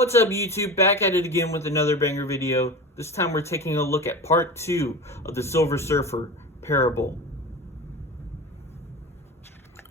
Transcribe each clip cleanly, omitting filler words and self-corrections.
What's up YouTube, back at it again with another banger video. This time we're taking a look at part 2 of the Silver Surfer parable.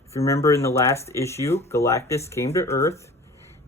If you remember in the last issue, Galactus came to Earth.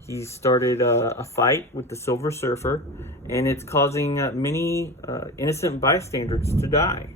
He started a fight with the Silver Surfer, and it's causing many innocent bystanders to die.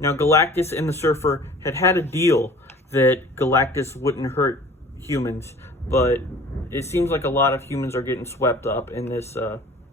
Now Galactus and the Surfer had a deal that Galactus wouldn't hurt humans, but it seems like a lot of humans are getting swept up in this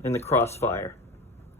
in the crossfire.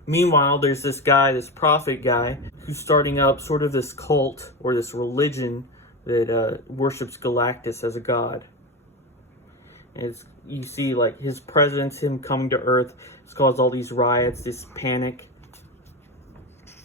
Meanwhile, there's this guy, this prophet guy, who's starting up sort of this cult or this religion that worships Galactus as a god. And you see like his presence, him coming to Earth, has caused all these riots, this panic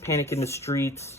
in the streets.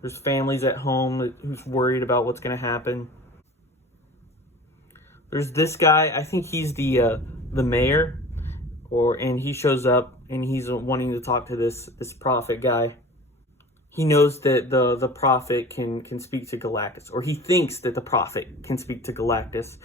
There's families at home who's worried about what's going to happen. There's this guy, I think he's the mayor, and he shows up and he's wanting to talk to this prophet guy. He knows that the prophet can speak to Galactus, or he thinks that the prophet can speak to Galactus.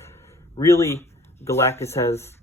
Really, Galactus has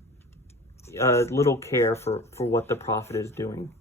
little care for what the prophet is doing.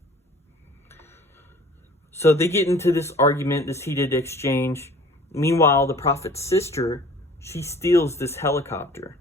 So they get into this argument, this heated exchange. Meanwhile, the prophet's sister, she steals this helicopter.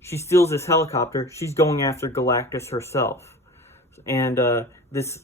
She's going after Galactus herself. And this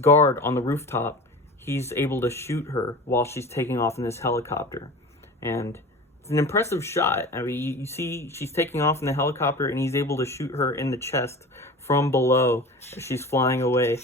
guard on the rooftop, he's able to shoot her while she's taking off in this helicopter. And it's an impressive shot. I mean, you see she's taking off in the helicopter and he's able to shoot her in the chest from below as she's flying away.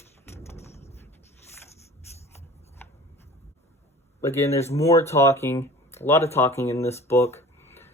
Again, there's more talking, a lot of talking in this book.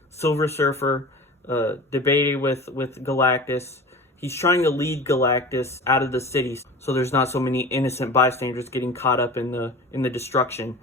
Silver Surfer debating with Galactus. He's trying to lead Galactus out of the city so there's not so many innocent bystanders getting caught up in the destruction.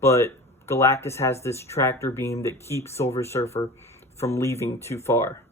But Galactus has this tractor beam that keeps Silver Surfer from leaving too far.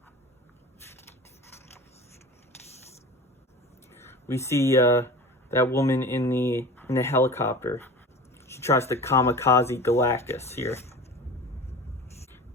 We see that woman in the helicopter. She tries to kamikaze Galactus here.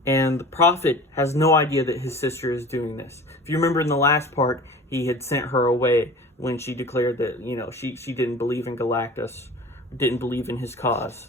And the prophet has no idea that his sister is doing this. If you remember in the last part, he had sent her away when she declared that, you know, she didn't believe in Galactus, didn't believe in his cause.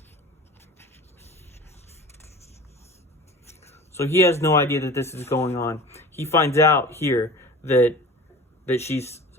So he has no idea that this is going on. He finds out here that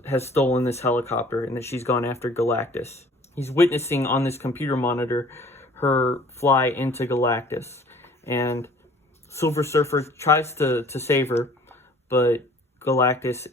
has stolen this helicopter and that she's gone after Galactus. He's witnessing on this computer monitor her fly into Galactus, and Silver Surfer tries to save her, but Galactus,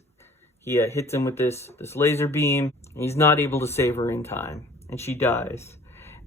he hits him with this laser beam, and he's not able to save her in time, and she dies.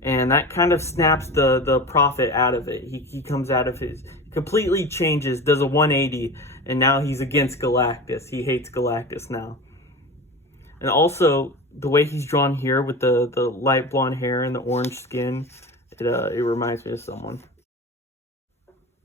And that kind of snaps the prophet out of it. He comes out of his, completely changes, does a 180, and now he's against Galactus. He hates Galactus now. And also, the way he's drawn here with the light blonde hair and the orange skin, it reminds me of someone.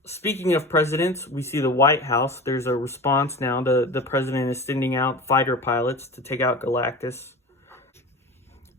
Speaking of presidents, we see the White House. There's a response now. The president is sending out fighter pilots to take out Galactus.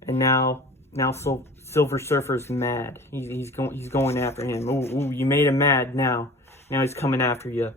And now Silver Surfer's mad. He's going after him. Ooh, you made him mad now. Now he's coming after you.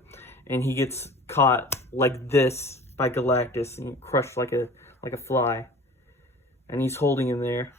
And he gets caught like this by Galactus and crushed like a fly. And he's holding him there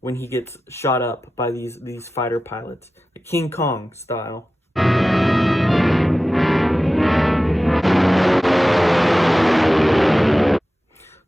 when he gets shot up by these fighter pilots, the King Kong style.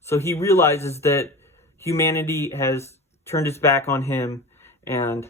So he realizes that humanity has turned its back on him, and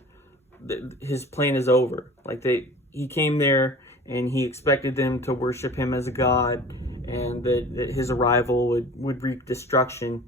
his plan is over. Like he came there and he expected them to worship him as a god, and that his arrival would wreak destruction.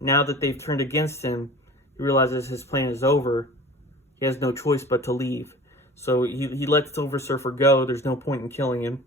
Now that they've turned against him, he realizes his plan is over. He has no choice but to leave. So he lets Silver Surfer go. There's no point in killing him.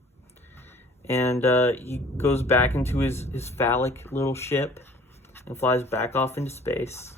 And he goes back into his phallic little ship and flies back off into space.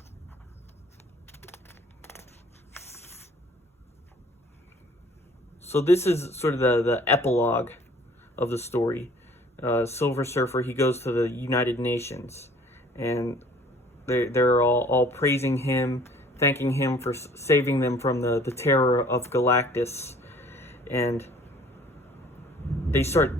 So this is sort of the epilogue of the story. Silver Surfer, he goes to the United Nations, and they're all praising him, thanking him for saving them from the terror of Galactus. and they start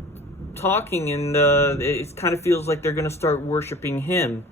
talking, and it kind of feels like they're going to start worshiping him.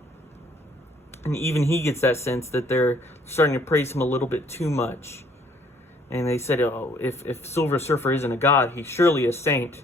And even he gets that sense that they're starting to praise him a little bit too much. And they said, oh, if Silver Surfer isn't a god, he's surely a saint.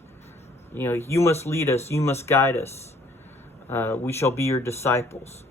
You know, you must lead us, you must guide us. We shall be your disciples.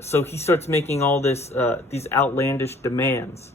So he starts making all these outlandish demands,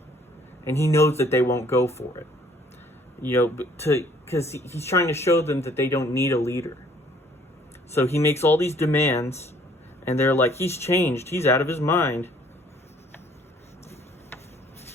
and he knows that they won't go for it. You know, because he's trying to show them that they don't need a leader. So he makes all these demands, and they're like, he's changed, he's out of his mind.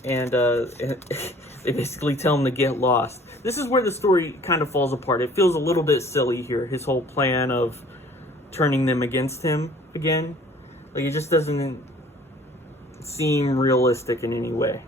And they basically tell him to get lost. This is where the story kind of falls apart. It feels a little bit silly here, his whole plan of turning them against him again. Like, it just doesn't seem realistic in any way.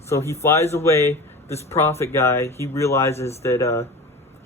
So he flies away. This prophet guy, he realizes that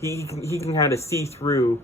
he can kind of see through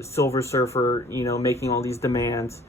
Silver Surfer, you know, making all these demands,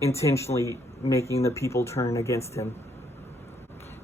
intentionally making the people turn against him.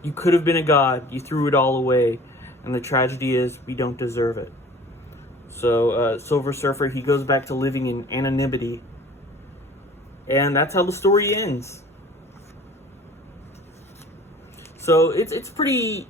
You could have been a god. You threw it all away. And the tragedy is, we don't deserve it. So Silver Surfer, he goes back to living in anonymity. And that's how the story ends. So it's pretty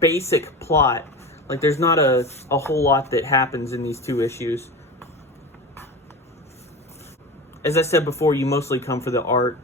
basic plot. Like, there's not a whole lot that happens in these two issues. As I said before, you mostly come for the art.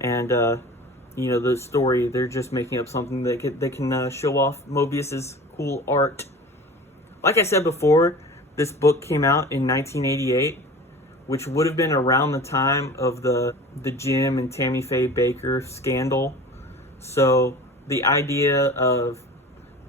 And, you know, the story, they're just making up something that they can show off Moebius's cool art. Like I said before, this book came out in 1988, which would have been around the time of the Jim and Tammy Faye Baker scandal. So the idea of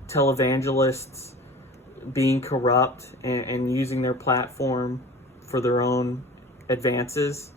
televangelists being corrupt and using their platform for their own advances,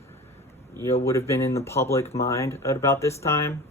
you know, would have been in the public mind at about this time.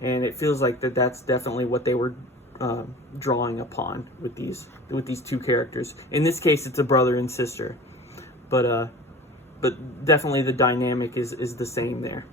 And it feels like that's definitely what they were drawing upon with these two characters. In this case, it's a brother and sister, but definitely the dynamic is the same there.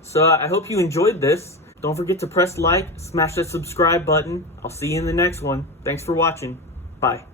So I hope you enjoyed this. Don't forget to press like, smash that subscribe button. I'll see you in the next one. Thanks for watching. Bye.